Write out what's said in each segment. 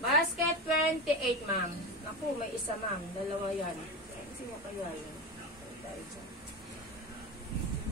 Basket 28, ma'am. Naku, may isa, ma'am. Dalawa yan. Sino kaya yan?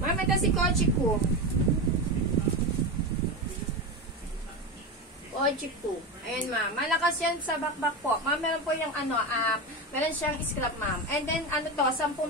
Ma'am, ito si Kochiku. Kochiku. Ayan, ma'am. Malakas yan sa bakbak po. Ma'am, meron po yung meron siyang scrap, ma'am. And then, 10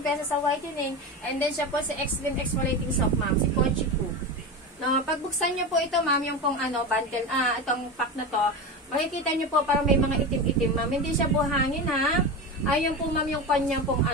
pesos sa whitening. And then, siya po si Extreme Exfoliating Soap, ma'am. Si Kochiku. No, pagbuksan niyo po ito, ma'am, yung pong bundle, itong pack na to, makikita niyo po parang may mga itim-itim, ma'am. Hindi siya buhangin, ha? Ayun po, ma'am, yung kanya pong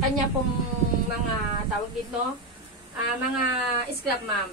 kanya pong mga tawag dito, mga scrap, ma'am.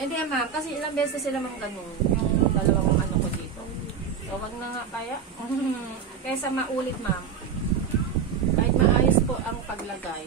Hindi, ma'am, kasi ilang beses sila mga ganun. Yung dalawang ko dito. So, wag na nga kaya. Kaysa maulit, ma'am. Kahit maayos po ang paglagay.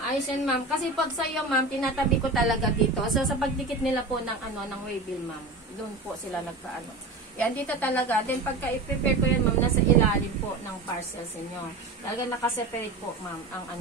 Ayos yan, ma'am. Kasi pag sa'yo, ma'am, tinatabi ko talaga dito. So, sa pagdikit nila po ng, ng waybill, ma'am. Doon po sila nagkaano. Yan, dito talaga. Then, pagka i-prepare ko yan, ma'am, nasa ilalim po ng parcels ninyo. Talaga nakaseparate po, ma'am, ang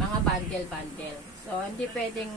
mga bundle-bundle. So, hindi pwedeng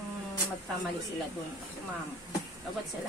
magkamali sila doon. Ma'am, lagot sila.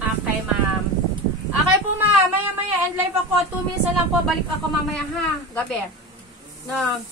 Okay, ma'am. Okay po, ma'am. Maya-maya, end live ako. 2 minutes na lang po. Balik ako mamaya, ha? Gabi. No.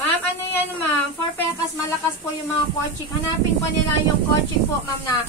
Ma'am, ano yan, ma'am? 4 pekas, malakas po yung mga Kochik. Hanapin po nila yung Kochik po, ma'am, na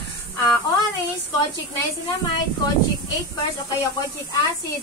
orange, Kochik niacinamide, Kochik 8 bars, o kaya Kochik acid,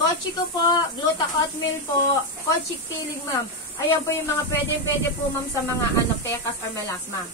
Kochik ko po, gluta oatmeal po, Kochik peeling, ma'am. Ayan po yung mga pwede po, ma'am, sa mga pekas or melasma.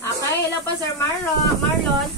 Okay, hello po, Sir Marlon.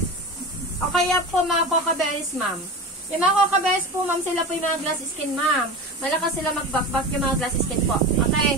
O kaya po, mga coca berries, ma'am. Yung mga coca berries po, ma'am, sila po yung mga glass skin, ma'am. Malakas sila magbakbak yung mga glass skin po. Okay,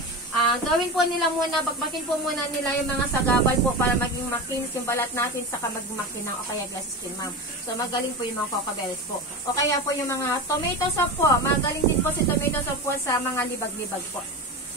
gawin po nila muna, bakbakin po muna nila yung mga sagabal po para maging makinis yung balat natin saka maging makinaw o kaya glass skin, ma'am. So, magaling po yung mga coca berries po. O kaya po yung mga tomato soup po. Magaling din po si tomato soup po sa mga libag-libag po.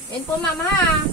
Yan po, ma'am, ha.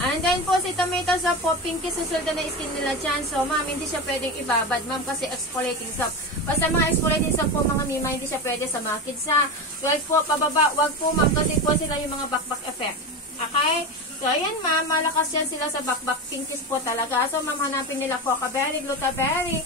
And then po si tomato soup po, pinky susulda na skin nila dyan. So, ma'am, hindi siya pwedeng ibabad, ma'am, kasi exfoliating soap. Basta mga exfoliating soap po, mga mima, hindi siya pwede sa mga kids, ha. 12 po, pababa, wag po, ma'am, kasi po sila yung mga back effect. Okay? So, ayan, ma'am, malakas yan sila sa back pinkies po talaga. So, ma'am, hanapin nila coca berry, gluta berry,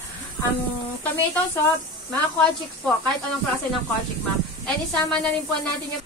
tomato soup, mga Kochik po, kahit anong klase ng Kochik, ma'am. And isama na rin po natin yung,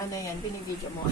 ano yan, binibidyo mo.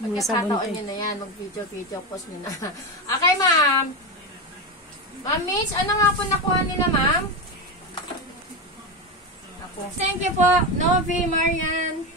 Magkakataon nyo na yan, mag-video, post nyo na. Okay, ma'am. Ma'am Mitch, ano nga po nakuha nila, ma'am? Thank you po, Novi, Marian.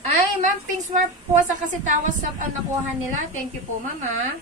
Ay, ma'am, pink swap po sa kasitawas sa nakuha nila. Thank you po, ma'am, ha?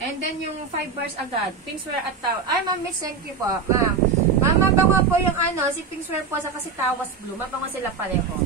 And then yung 5 bars agad. Pink swap at towel. Ay, ma'am Mitch, thank you po, ma'am. Ma'am, mabango po yung si pink swap po sa kasitawas blue. Mabango sila pareho.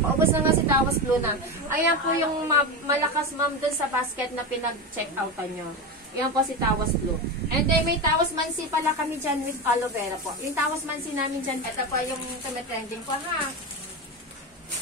Paubos na nga si Tawas Blue na. Ayan po yung malakas, ma'am, dun sa basket na pinag-check outan nyo. Yan po si Tawas Blue. And then may Tawas Mansi pala kami dyan with aloe vera po. Yung Tawas Mansi namin dyan, ito po yung tumitrending po, ha?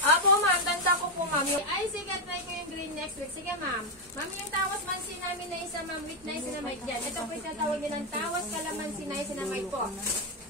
Apo, ma'am, tanda ko po, ma'am. Ay, sige, try ko yung green next week. Sige, ma'am. Ma'am, yung Tawas Mansi namin na isa, ma'am, with niacinamide dyan. Ito po yung tatawagin ng Tawas Calamansi niacinamide po.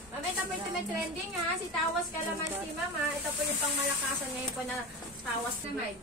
Ma'am, ito po yung tumitrending, ha? Si Tawas Calamansi, ma'am, ha? Ito po yung pangmalakasan ngayon po na Tawas Calamansi.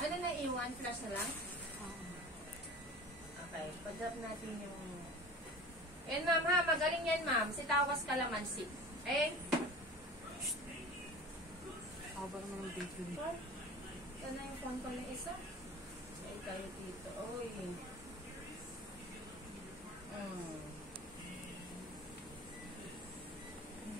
Ano na iwan? Flash na lang? Okay. Pag-drop natin yung... Yan, ma'am, ha? Magaling yan, ma'am. Si Tawas Calamansi. Abang naman dito. Ito na yung phone ko na isa. Ay, tayo dito. Oy.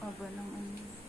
Aba ng ano.